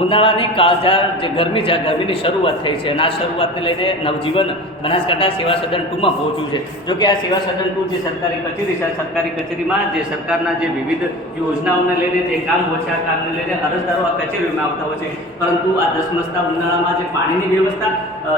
ઉનાળાની કાળઝાળ જે ગરમીની શરૂઆત થઈ છે અને આ શરૂઆતને લઈને નવજીવન બનાસકાંઠા સેવા સદન 2માં પહોંચ્યું છે. જો કે આ સેવા સદન 2 જે સરકારી કચેરી છે, સરકારી કચેરીમાં જે સરકારના જે વિવિધ યોજનાઓને લઈને જે કામ હોય છે, આ કામને લઈને અરજદારો આ કચેરીમાં આવતા હોય છે. પરંતુ આ ધસમસતા ઉનાળામાં જે પાણીની વ્યવસ્થા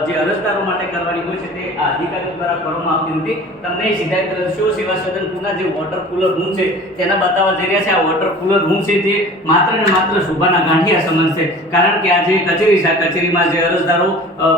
જે અરજદારો માટે કરવાની હોય છે તે આ અધિકારીઓ દ્વારા કરવામાં આવતી નથી. તમને સીધા દ્રશ્યો સેવા સદન 2ના જે વોટર કુલર રૂમ છે તેના બતાવવા જઈ રહ્યા છે. આ વોટર કુલર રૂમ છે તે માત્ર ને માત્ર શોભાના ગાંઠિયા સમાન છે, કારણ કે આ જે કચેરી છે, આ કચેરીમાં જે અરજદારો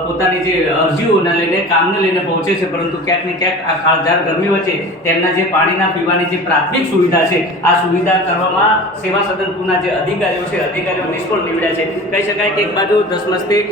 પોતાની જે અરજીઓને લઈને કામને લઈને પહોંચે છે, પરંતુ ક્યાંક ને ક્યાંક આ કાળઝાળ ગરમી વચ્ચે તેમના જે પાણીના પીવાની જે પ્રાથમિક સુવિધા છે આ સુવિધા કરવામાં સેવા સદન 2ના જે અધિકારીઓ નિષ્ફળ નીવડ્યા છે. કહી શકાય કે એક બાજુ ધસમસતી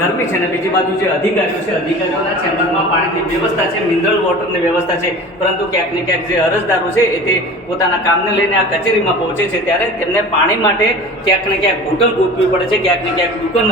ગરમી છે અને બીજી બાજુ જે અધિકારીઓના ચેમ્બરમાં પાણીની વ્યવસ્થા છે, મિનરલ વોટરની વ્યવસ્થા છે, પરંતુ ક્યાંક ને ક્યાંક જે અરજદારો છે એ તે પોતાના કામને લઈને આ કચેરીમાં પહોંચે છે ત્યારે તેમને પાણી માટે ક્યાંક ને ક્યાંક હોટલ ગોતવી પડે છે, ક્યાંક ને ક્યાંક દુકાન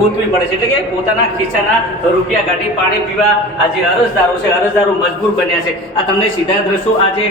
ગોતવી પડે છે. એટલે કે પોતાના ખિસ્સાના રૂપિયા કાઢી પાણી પીવા આ જે અરજદારો મજબૂર બન્યા છે. આ તમને સીધા દ્રશ્યો આ જે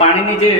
પાણીની જે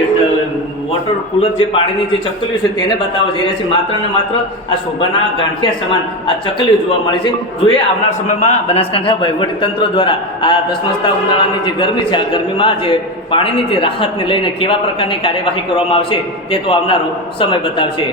વોટર કુલર જે પાણીની જે ચકલીઓ છે તેને બતાવવા જઈ રહ્યા છે. માત્ર ને માત્ર આ શોભાના ગાંઠિયા સમાન આ ચકલીઓ જોવા મળે છે. જોઈએ આવનાર સમયમાં બનાસકાંઠા વહીવટીતંત્ર દ્વારા આ ધસમસતા ઉનાળાની જે ગરમી છે, આ ગરમીમાં જે પાણીની જે રાહતને લઈને કેવા પ્રકારની કાર્યવાહી કરવામાં આવશે તે તો આવનારો સમય બતાવશે.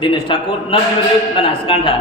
દિનેશ ઠાકોર, નવજીવન ન્યૂઝ, બનાસકાંઠા.